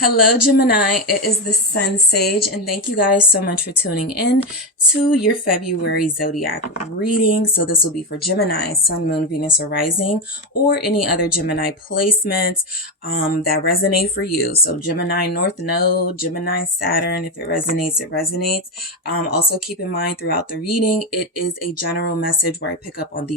Hello, Gemini. It is the SunSage, and thank you guys so much for tuning in to your February zodiac reading. So this will be for Gemini, Sun, Moon, Venus, or Rising, or any other Gemini placements that resonate for you. So Gemini North Node, Gemini Saturn, if it resonates, it resonates. Also keep in mind throughout the reading, it is a general message where I pick up on the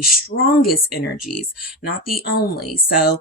strongest energies, not the only. So,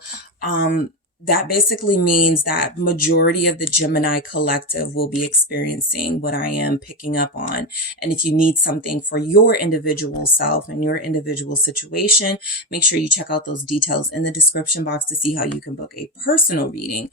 that basically means that majority of the Gemini collective will be experiencing what I am picking up on. And if you need something for your individual self and your individual situation, make sure you check out those details in the description box to see how you can book a personal reading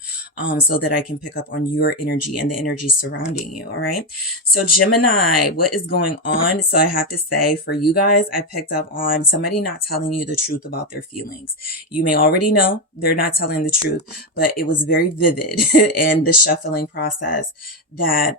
so that I can pick up on your energy and the energy surrounding you. All right. So Gemini, what is going on? So I have to say for you guys, I picked up on somebody not telling you the truth about their feelings. You may already know they're not telling the truth, but it was very vivid in the shuffling process that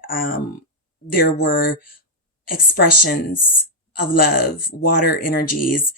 there were expressions of love, water energies,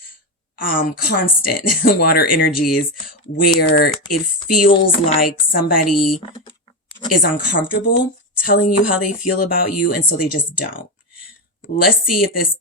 constant water energies, where it feels like somebody is uncomfortable telling you how they feel about you, and so they just don't. Let's see if this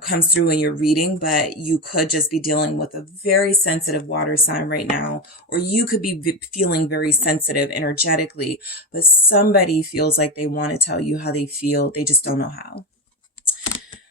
comes through in your reading, but you could just be dealing with a very sensitive water sign right now, or you could be feeling very sensitive energetically, but somebody feels like they want to tell you how they feel. They just don't know how.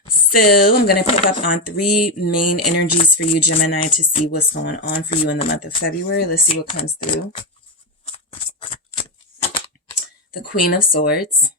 So I'm going to pick up on three main energies for you, Gemini, to see what's going on for you in the month of February. Let's see what comes through. The Queen of Swords.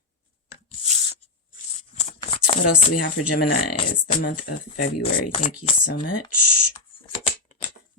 What else do we have for Geminis? The month of February. Thank you so much.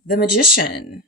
The Magician.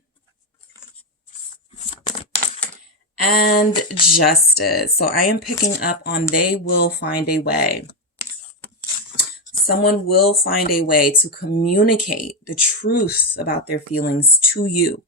And Justice. So I am picking up on they will find a way. Someone will find a way to communicate the truth about their feelings to you.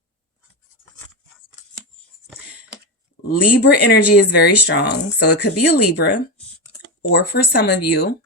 Libra energy is very strong. So it could be a Libra, or for some of you,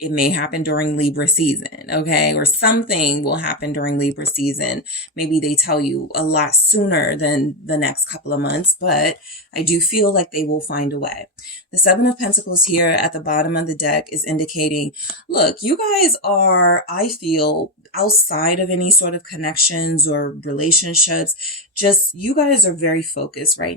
it may happen during Libra season, okay? Or something will happen during Libra season. Maybe they tell you a lot sooner than the next couple of months, but I do feel like they will find a way. The Seven of Pentacles here at the bottom of the deck is indicating, look, you guys are, I feel, outside of any sort of connections or relationships, just you guys are very focused right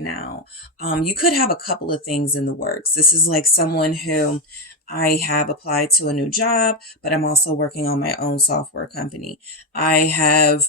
now. You could have a couple of things in the works. This is like someone who, I have applied to a new job, but I'm also working on my own software company. I have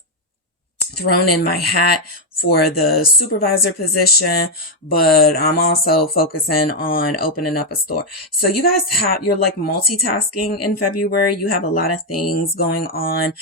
thrown in my hat for the supervisor position, but I'm also focusing on opening up a store. So you guys you're like multitasking in February. You have a lot of things going on.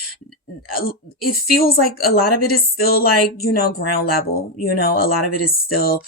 It feels like a lot of it is still like, ground level, a lot of it is still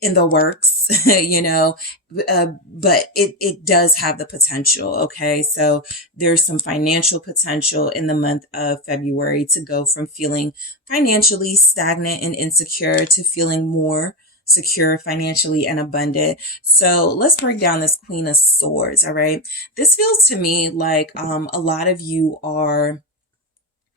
in the works, but it does have the potential. Okay. So there's some financial potential in the month of February to go from feeling financially stagnant and insecure to feeling more secure financially and abundant. So let's break down this Queen of Swords. All right. This feels to me like, a lot of you are,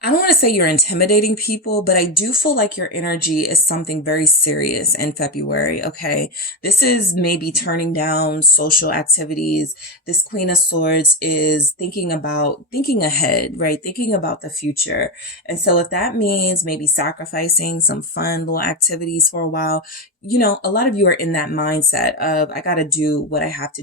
I don't want to say you're intimidating people, but I do feel like your energy is something very serious in February, okay? This is maybe turning down social activities. This Queen of Swords is thinking ahead, right? Thinking about the future. And so if that means maybe sacrificing some fun little activities for a while, a lot of you are in that mindset of, I got to do what I have to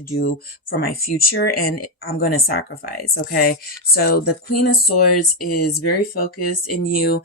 do for my future and I'm going to sacrifice. Okay. So the Queen of Swords is very focused in you.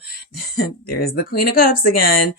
There's the Queen of Cups again.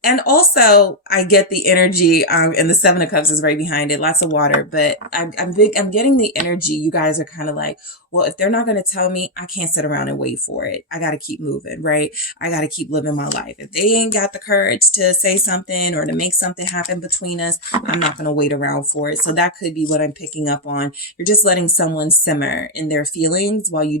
And also I get the energy, and the Seven of Cups is right behind it. Lots of water, but I'm getting the energy. You guys are kind of like, well, if they're not going to tell me, I can't sit around and wait for it. I got to keep moving, right? I got to keep living my life. If they ain't got the courage to say something or to make something happen between us, I'm not going to wait around for it. So that could be what I'm picking up on. You're just letting someone simmer in their feelings while you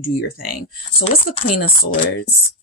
do your thing. So what's the Queen of Swords?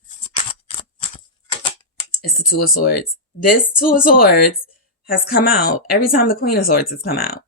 It's the Two of Swords. This Two of Swords has come out every time the Queen of Swords has come out.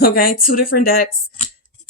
Okay. Two different decks,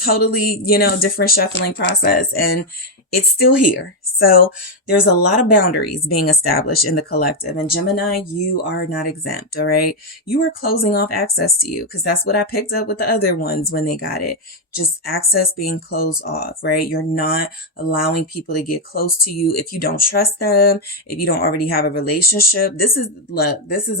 totally, different shuffling process. And it's still here. So there's a lot of boundaries being established in the collective. And Gemini, you are not exempt, all right? You are closing off access to you, because that's what I picked up with the other ones when they got it. Just access being closed off, right? You're not allowing people to get close to you if you don't trust them, if you don't already have a relationship. This is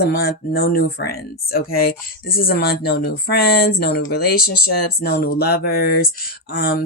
a month, no new friends, okay? This is a month, no new friends, no new relationships, no new lovers.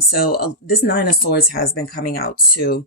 So this Nine of Swords has been coming out too.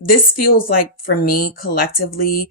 This feels like, for me, collectively,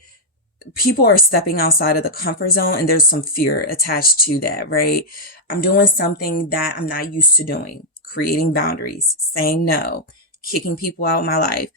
people are stepping outside of the comfort zone, and there's some fear attached to that, right? I'm doing something that I'm not used to doing, creating boundaries, saying no, kicking people out of my life.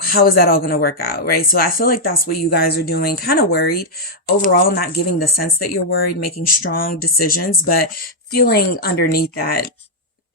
How is that all going to work out, right? So I feel like that's what you guys are doing, kind of worried overall, not giving the sense that you're worried, making strong decisions, but feeling underneath that,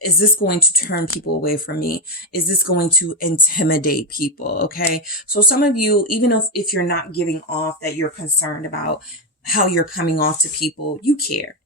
is this going to turn people away from me? Is this going to intimidate people? Okay. So some of you, even if you're not giving off that you're concerned about how you're coming off to people, you care.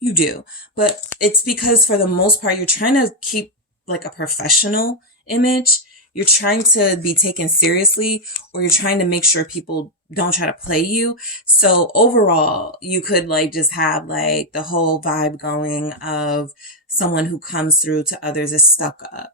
You do. But it's because, for the most part, you're trying to keep like a professional image. You're trying to be taken seriously, or you're trying to make sure people don't try to play you. So overall, you could like just have like the whole vibe going of someone who comes through to others as stuck up,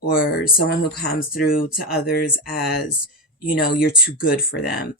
or someone who comes through to others as, you're too good for them.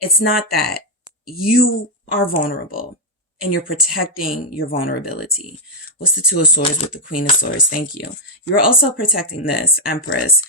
It's not that. You are vulnerable, and you're protecting your vulnerability. What's the Two of Swords with the Queen of Swords? Thank you. You're also protecting this, Empress.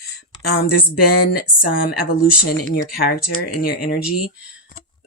There's been some evolution in your character, in your energy.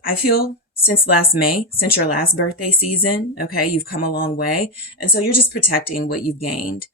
I feel since last May, since your last birthday season, okay, you've come a long way. And so you're just protecting what you've gained,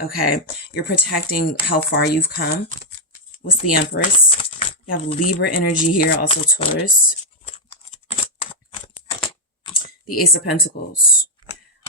okay? You're protecting how far you've come. What's the Empress? You have Libra energy here, also Taurus. The Ace of Pentacles.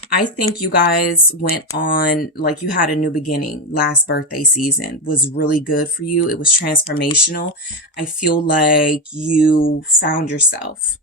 I think you guys went on, like, you had a new beginning. Last birthday season was really good for you. It was transformational. I feel like you found yourself.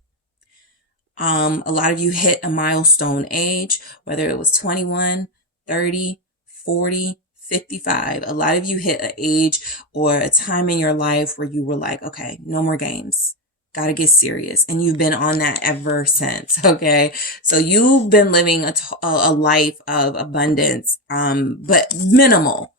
A lot of you hit a milestone age, whether it was 21, 30, 40, 55. A lot of you hit an age or a time in your life where you were like, okay, no more games. Got to get serious. And you've been on that ever since. Okay. So you've been living a life of abundance, but minimal.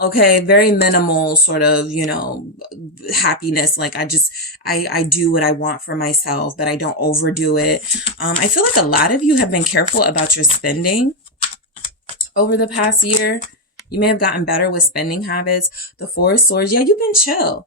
Okay. Very minimal sort of, happiness. Like I do what I want for myself, but I don't overdo it. I feel like a lot of you have been careful about your spending over the past year. You may have gotten better with spending habits. The Four of Swords. Yeah, you've been chill.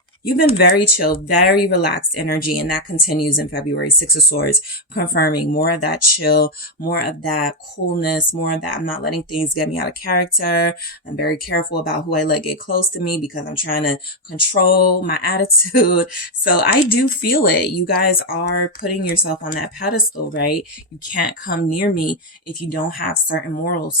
You've been very chill, very relaxed energy, and that continues in February. Six of Swords, confirming more of that chill, more of that coolness, more of that I'm not letting things get me out of character. I'm very careful about who I let get close to me because I'm trying to control my attitude. So I do feel it. You guys are putting yourself on that pedestal, right? You can't come near me if you don't have certain morals,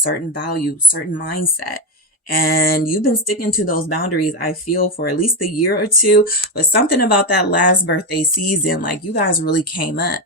certain values, certain mindset. And you've been sticking to those boundaries, I feel, for at least a year or two. But something about that last birthday season, like you guys really came up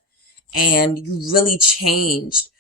and you really changed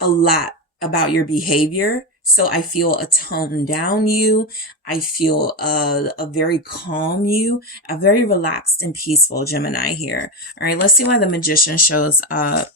a lot about your behavior. So I feel a toned down you. I feel a very calm you, a very relaxed and peaceful Gemini here. All right, let's see why the Magician shows up.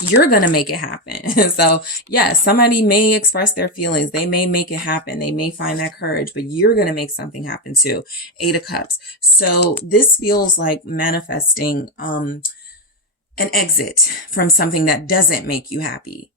You're going to make it happen. So yeah, somebody may express their feelings. They may make it happen. They may find that courage, but you're going to make something happen too. Eight of Cups. So this feels like manifesting an exit from something that doesn't make you happy.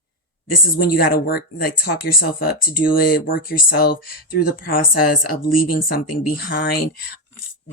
This is when you got to work, like talk yourself up to do it, work yourself through the process of leaving something behind.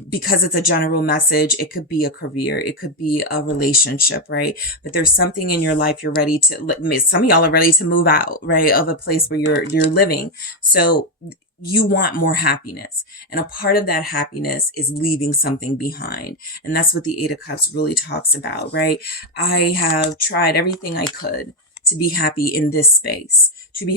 Because it's a general message, it could be a career, it could be a relationship, right? But there's something in your life you're ready to, some of y'all are ready to move out, right? Of a place where you're living. So you want more happiness. And a part of that happiness is leaving something behind. And that's what the Eight of Cups really talks about, right? I have tried everything I could to be happy in this space, to be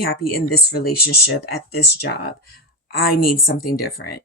happy in this relationship, at this job. I need something different.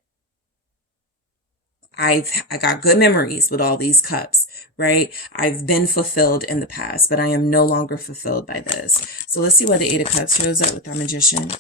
I got good memories with all these cups, right? I've been fulfilled in the past, but I am no longer fulfilled by this. So let's see why the Eight of Cups shows up with our Magician.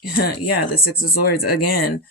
Yeah, the Six of Swords again.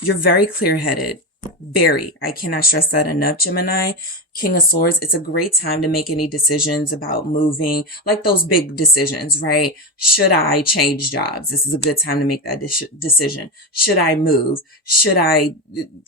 You're very clear-headed. Very. I cannot stress that enough, Gemini. King of Swords, it's a great time to make any decisions about moving, like those big decisions, right? Should I change jobs? This is a good time to make that decision. Should I move? Should I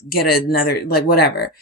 get another, like whatever.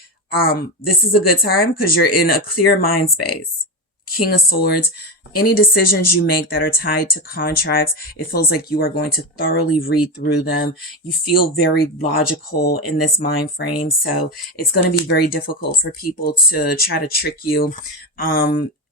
This is a good time because you're in a clear mind space. King of Swords, any decisions you make that are tied to contracts, it feels like you are going to thoroughly read through them. You feel very logical in this mind frame. So it's going to be very difficult for people to try to trick you.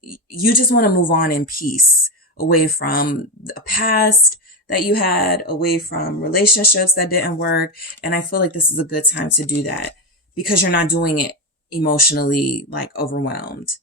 You just want to move on in peace, away from the past that you had, away from relationships that didn't work. And I feel like this is a good time to do that because you're not doing it emotionally, like overwhelmed.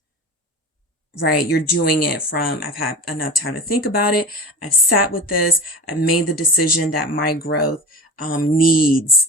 Right? You're doing it from, I've had enough time to think about it. I've sat with this. I've made the decision that my growth needs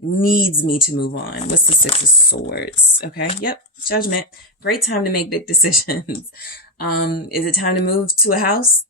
me to move on. What's the Six of Swords? Okay. Yep. Judgment. Great time to make big decisions. Is it time to move to a house?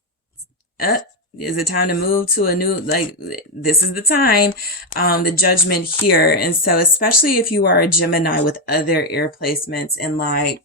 Is it time to move to a new, like, this is the time, the Judgment here. And so, especially if you are a Gemini with other air placements and like,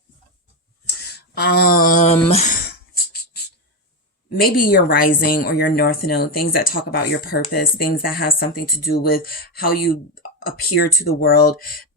maybe your rising or your north node, things that talk about your purpose, things that have something to do with how you appear to the world.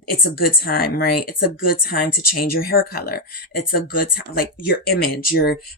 It's a good time, right? It's a good time to change your hair color. It's a good time, like your image,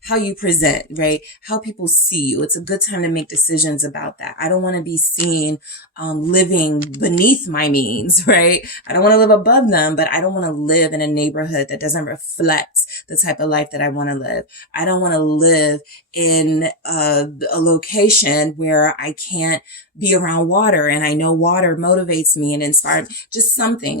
how you present, right? How people see you. It's a good time to make decisions about that. I don't want to be seen living beneath my means, right? I don't want to live above them, but I don't want to live in a neighborhood that doesn't reflect the type of life that I want to live. I don't want to live in a location where I can't be around water and I know water motivates me and inspires me. Just something.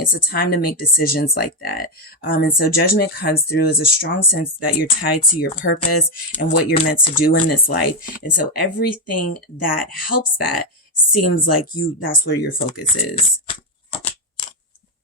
It's a time to make decisions like that. And so Judgment comes through as a strong sense that you're tied to your purpose and what you're meant to do in this life. And so everything that helps that seems like that's where your focus is.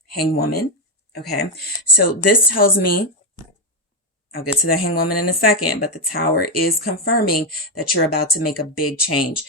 Hanged Woman. Okay. So this tells me, I'll get to the Hanged Woman in a second, but the Tower is confirming that you're about to make a big change.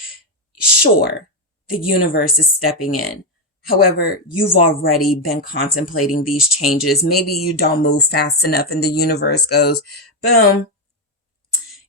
Sure, the universe is stepping in. However, you've already been contemplating these changes. Maybe you don't move fast enough and the universe goes, boom,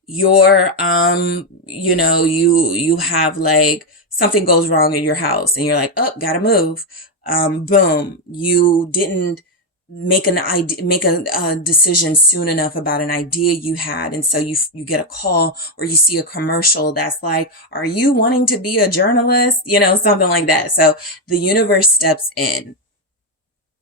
you're, you have like something goes wrong in your house and you're like, oh, gotta move. Boom, you didn't make a decision soon enough about an idea you had. And so you get a call or you see a commercial that's like, are you wanting to be a journalist? Something like that. So the universe steps in.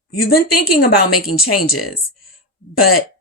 You've been thinking about making changes, but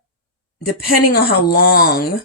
depending on how long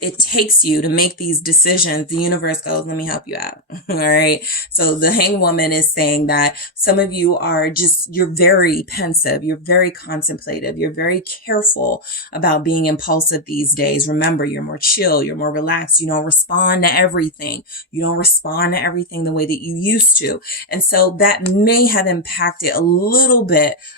it takes you to make these decisions, the universe goes, let me help you out. All right. So the Hanged Woman is saying that some of you are you're very pensive. You're very contemplative. You're very careful about being impulsive these days. Remember, you're more chill. You're more relaxed. You don't respond to everything. You don't respond to everything the way that you used to. And so that may have impacted a little bit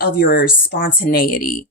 of your spontaneity.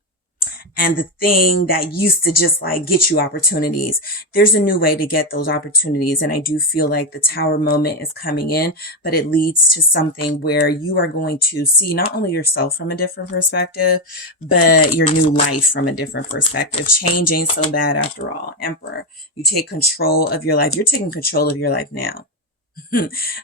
And the thing that used to just like get you opportunities, there's a new way to get those opportunities. And I do feel like the Tower moment is coming in, but it leads to something where you are going to see not only yourself from a different perspective, but your new life from a different perspective. Change ain't so bad after all. Emperor, you take control of your life. You're taking control of your life now.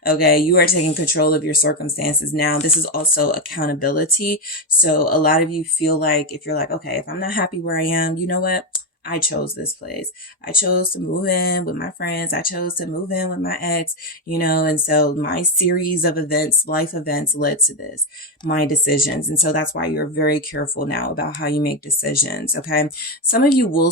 Okay, you are taking control of your circumstances now. This is also accountability. So a lot of you feel like if you're like, okay, if I'm not happy where I am, you know what? I chose this place. I chose to move in with my friends. I chose to move in with my ex, and so my series of events, life events led to this, my decisions. And so that's why you're very careful now about how you make decisions. Okay. Some of you will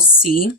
see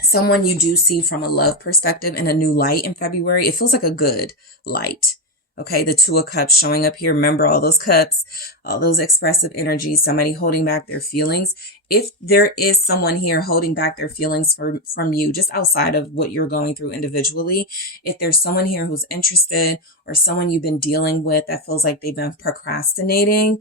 someone you do see from a love perspective in a new light in February. It feels like a good light. Okay. The Two of Cups showing up here. Remember all those cups, all those expressive energies, somebody holding back their feelings. If there is someone here holding back their feelings from you, just outside of what you're going through individually, if there's someone here who's interested or someone you've been dealing with that feels like they've been procrastinating,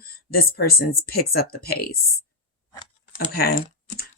this person picks up the pace. Okay.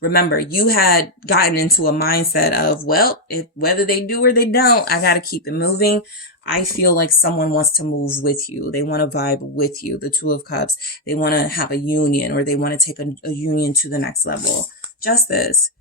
remember, you had gotten into a mindset of, well, whether they do or they don't, I got to keep it moving. I feel like someone wants to move with you. They want to vibe with you. The Two of Cups, they want to have a union, or they want to take a union to the next level. Justice.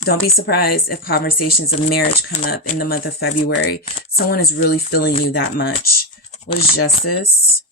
Don't be surprised if conversations of marriage come up in the month of February. Someone is really feeling you that much. What is Justice?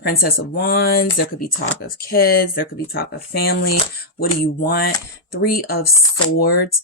Princess of Wands. There could be talk of kids. There could be talk of family. What do you want? Three of Swords.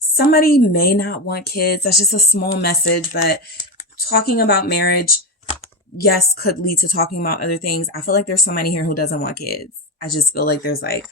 Somebody may not want kids. That's just a small message, but talking about marriage, yes, could lead to talking about other things. I feel like there's somebody here who doesn't want kids. I just feel like there's like,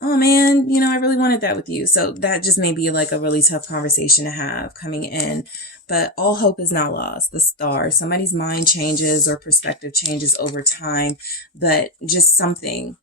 oh man, I really wanted that with you. So that just may be like a really tough conversation to have coming in. But all hope is not lost. The Star. Somebody's mind changes or perspective changes over time, but just something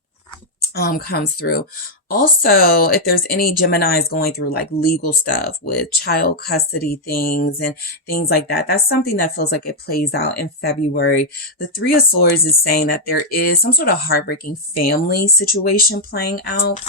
comes through. Also, if there's any Geminis going through like legal stuff with child custody things and things like that, that's something that feels like it plays out in February. The Three of Swords is saying that there is some sort of heartbreaking family situation playing out.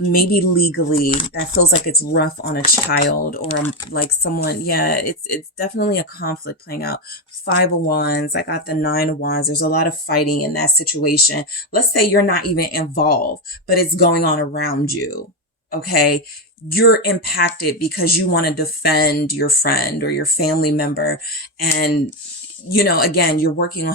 Maybe legally, that feels like it's rough on a child or like someone. Yeah, it's definitely a conflict playing out. Five of Wands. I got the Nine of Wands. There's a lot of fighting in that situation. Let's say you're not even involved, but it's going on around you. Okay. You're impacted because you want to defend your friend or your family member. And, again, you're working on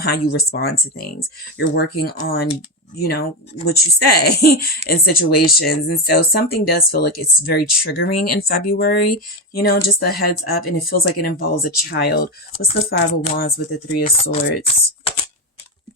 how you respond to things. You're working on what you say in situations. And so something does feel like it's very triggering in February, just a heads up. And it feels like it involves a child. What's the Five of Wands with the Three of Swords?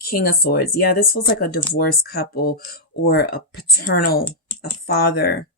King of Swords. Yeah, this feels like a divorced couple or a father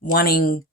wanting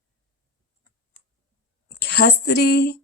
custody,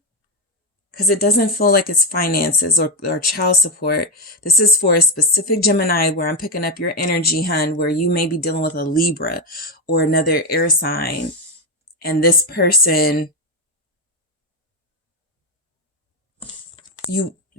because it doesn't feel like it's finances or child support. This is for a specific Gemini where I'm picking up your energy, hun, where you may be dealing with a Libra or another air sign. And this person,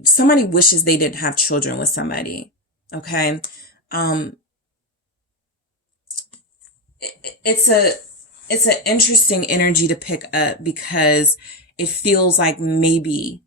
somebody wishes they didn't have children with somebody. Okay. It's an interesting energy to pick up because it feels like maybe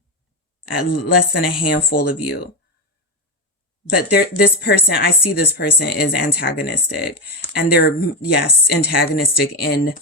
less than a handful of you. But this person, I see this person is antagonistic. And they're, yes, antagonistic in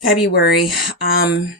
February. The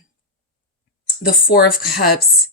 Four of Cups,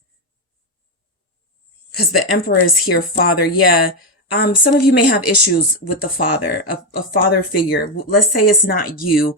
because the Emperor is here, father. Yeah. Some of you may have issues with the father, a father figure. Let's say it's not you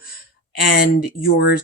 and your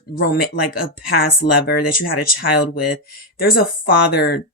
like a past lover that you had a child with. There's a father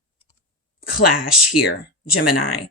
clash here, Gemini.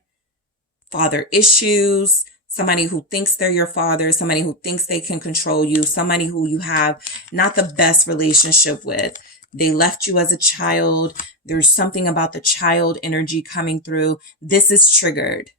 Father issues, somebody who thinks they're your father, somebody who thinks they can control you, somebody who you have not the best relationship with. They left you as a child. There's something about the child energy coming through. This is triggered.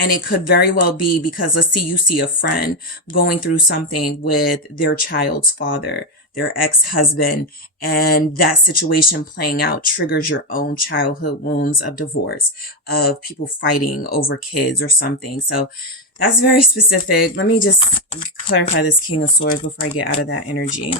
And it could very well be because, let's see, you see a friend going through something with their child's father, their ex-husband, and that situation playing out triggers your own childhood wounds of divorce, of people fighting over kids or something. So that's very specific. Let me just clarify this King of Swords before I get out of that energy.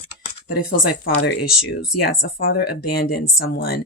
But it feels like father issues. Yes, a father abandoned someone.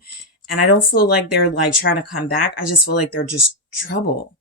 And I don't feel like they're like trying to come back. I just feel like they're just trouble.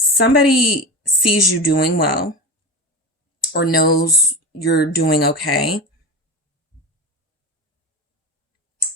Somebody sees you doing well or knows you're doing okay.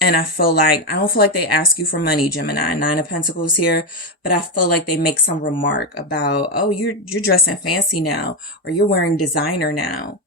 And I don't feel like they ask you for money, Gemini. Nine of Pentacles here. But I feel like they make some remark about, oh, you're dressing fancy now, or you're wearing designer now.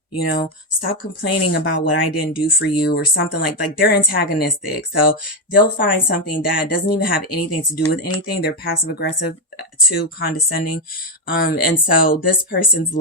Stop complaining about what I didn't do for you or something like they're antagonistic. So they'll find something that doesn't even have anything to do with anything. They're passive aggressive to condescending. And so this person's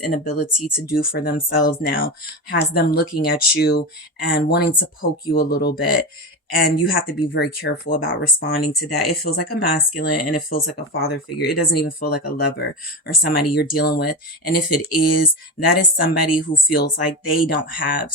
inability to do for themselves now has them looking at you and wanting to poke you a little bit. And you have to be very careful about responding to that. It feels like a masculine and it feels like a father figure. It doesn't even feel like a lover or somebody you're dealing with. And if it is, that is somebody who feels like they don't have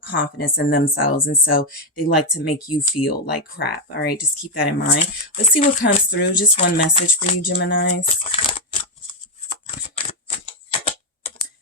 confidence in themselves. And so they like to make you feel like crap. All right, just keep that in mind. Let's see what comes through. Just one message for you, Geminis.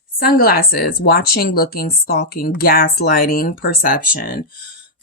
Sunglasses, watching, looking, stalking, gaslighting, perception.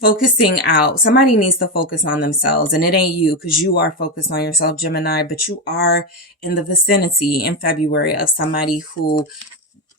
Focusing out. Somebody needs to focus on themselves, and it ain't you because you are focused on yourself, Gemini, but you are in the vicinity in February of somebody who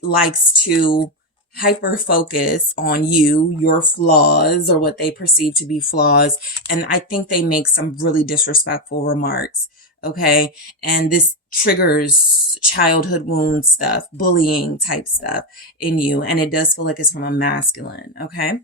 likes to hyper focus on you, your flaws, or what they perceive to be flaws. And I think they make some really disrespectful remarks. Okay. And this triggers childhood wound stuff, bullying type stuff in you. And it does feel like it's from a masculine. Okay.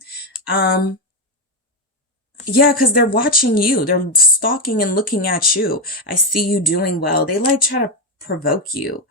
Yeah, because they're watching you. They're stalking and looking at you. I see you doing well. They like try to provoke you.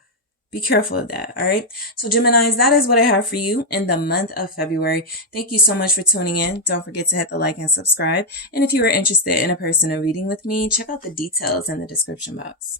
Be careful of that. All right. So Geminis, that is what I have for you in the month of February. Thank you so much for tuning in. Don't forget to hit the like and subscribe. And if you are interested in a personal reading with me, check out the details in the description box.